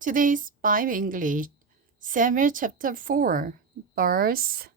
Today's Bible English, Samuel chapter 4, verse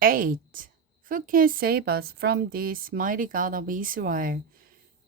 8. Who can save us from this mighty God of Israel?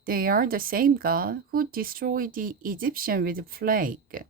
They are the same God who destroyed the Egyptian with plague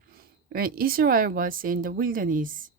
when Israel was in the wilderness.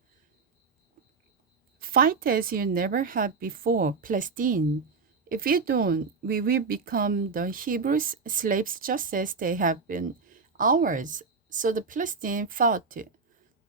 Fight as you never have before, Palestine. If you don't, we will become the Hebrews' slaves just as they have been ours. So the Palestinians fought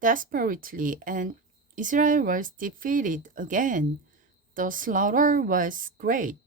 desperately, and Israel was defeated again. The slaughter was great.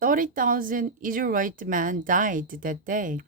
30,000 Israelite men died that day.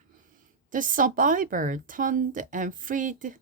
The survivors turned and fled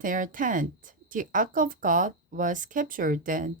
their tent. The Ark of God was captured, and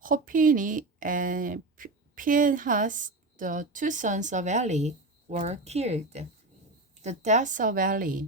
Hophni and Phinehas, the two sons of Eli, were killed. The death of Eli.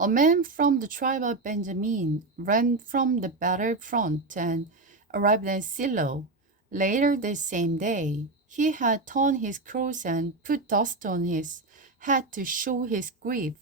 A man from the tribe of Benjamin ran from the battlefront and arrived at Shiloh later the same day. He had torn his clothes and put dust on his head to show his grief.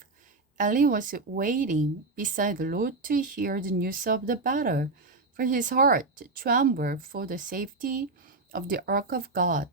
Eli was waiting beside the road to hear the news of the battle, for his heart trembled for the safety of the ark of God.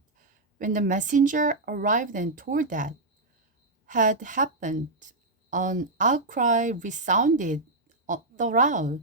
When the messenger arrived and told that had happened, an outcry resounded throughout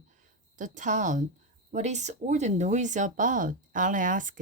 the town. What is all the noise about? Eli asked.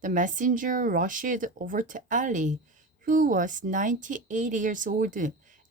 The messenger rushed over to Eli, who was 98 years old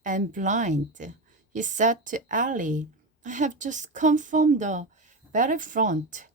and blind. He said to Eli, I have just come from the battlefront.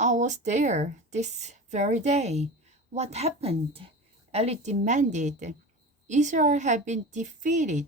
I was there this very day. What happened? Eli demanded. Israel had been defeated.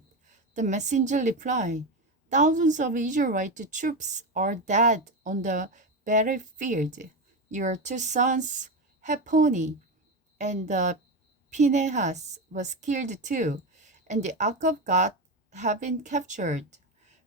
The messenger replied, thousands of Israelite troops are dead on the battlefield. Your two sons, Hophni and Phinehas, was killed too, and the ark of God had been captured.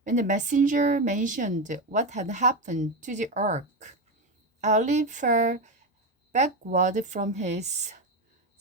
When the messenger mentioned what had happened to the ark, Ali fell backward from his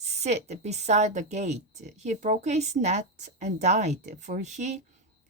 seat beside the gate. He broke his neck and died, for he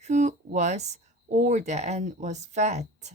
who was old and was fat.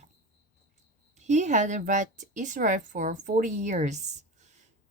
He had led Israel for 40 years.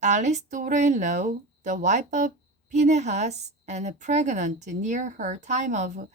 Ali's daughter-in-law, the wife of Phinehas, and pregnant near her time of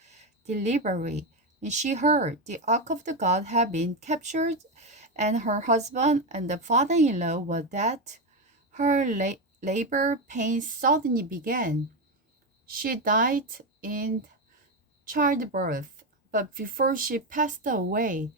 delivery, when she heard the ark of the God had been captured and her husband and the father-in-law were dead, her labor pains suddenly began. She died in childbirth, but before she passed away,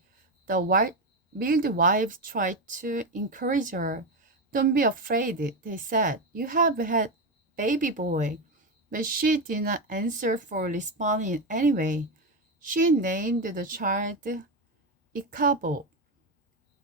the midwives tried to encourage her. Don't be afraid, they said. You have had baby boy. But she did not answer for responding anyway. She named the child Ichabod.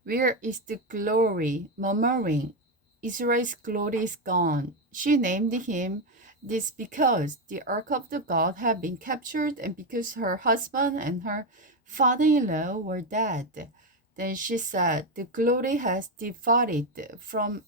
Where is the glory? Murmuring, Israel's glory is gone. She named him this because the ark of the God had been captured and because her husband and her father-in-law were dead. Then she said, the glory has departed from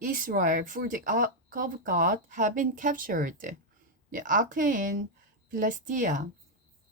Israel, for the ark of God had been captured. The ark in Palestina.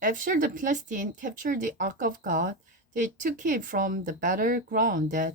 After the Palestinians captured the ark of God, they took it from the battleground at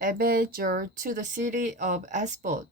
Abijah to the city of Ashdod.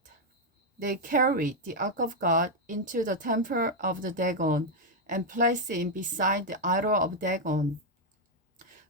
They carried the ark of God into the temple of the Dagon and placed it beside the idol of Dagon.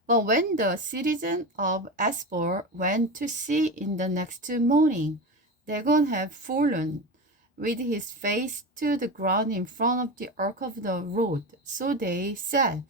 But when the citizens of Ashdod went to see in the next morning, Dagon had fallen with his face to the ground in front of the ark of the Lord. So they set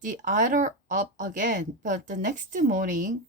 the idol up again. But the next morning,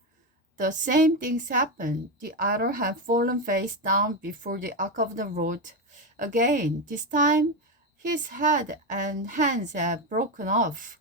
the same things happened. The idol had fallen face down before the ark of the Lord again. This time, his head and hands had broken off,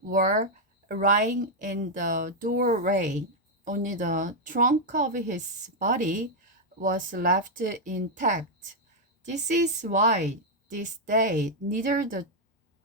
were lying in the doorway. Only the trunk of his body was left intact. This is why this day neither the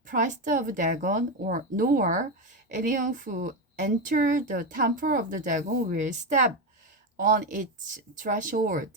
priest of Dagon nor anyone who enters the temple of the Dagon will step on its threshold.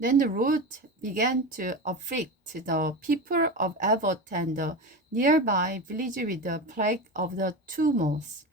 Then the root began to afflict the people of Abbot and the nearby village with the plague of the tumors.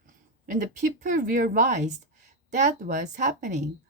When the people realized that was happening,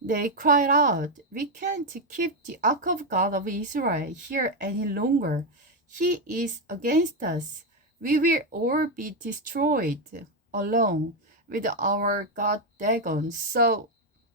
they cried out, "We can't keep the ark of God of Israel here any longer. He is against us. We will all be destroyed along with our god Dagon." So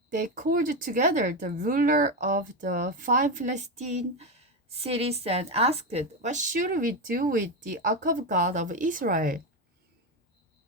they called together the ruler of the 5 Philistine cities and asked, "What should we do with the ark of God of Israel?"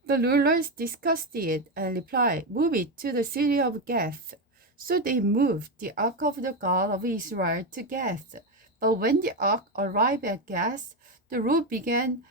The rulers discussed it and replied, "Move it to the city of Gath." So they moved the ark of the God of Israel to Gath. But when the ark arrived at Gath, the Lord began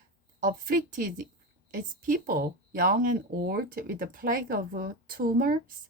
afflicted its people, young and old, with the plague of tumors,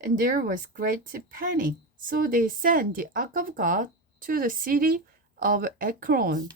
and there was great panic. So they sent the ark of God to the city of Ekron.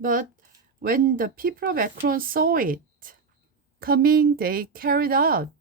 But when the people of Ekron saw it, coming, they cried out,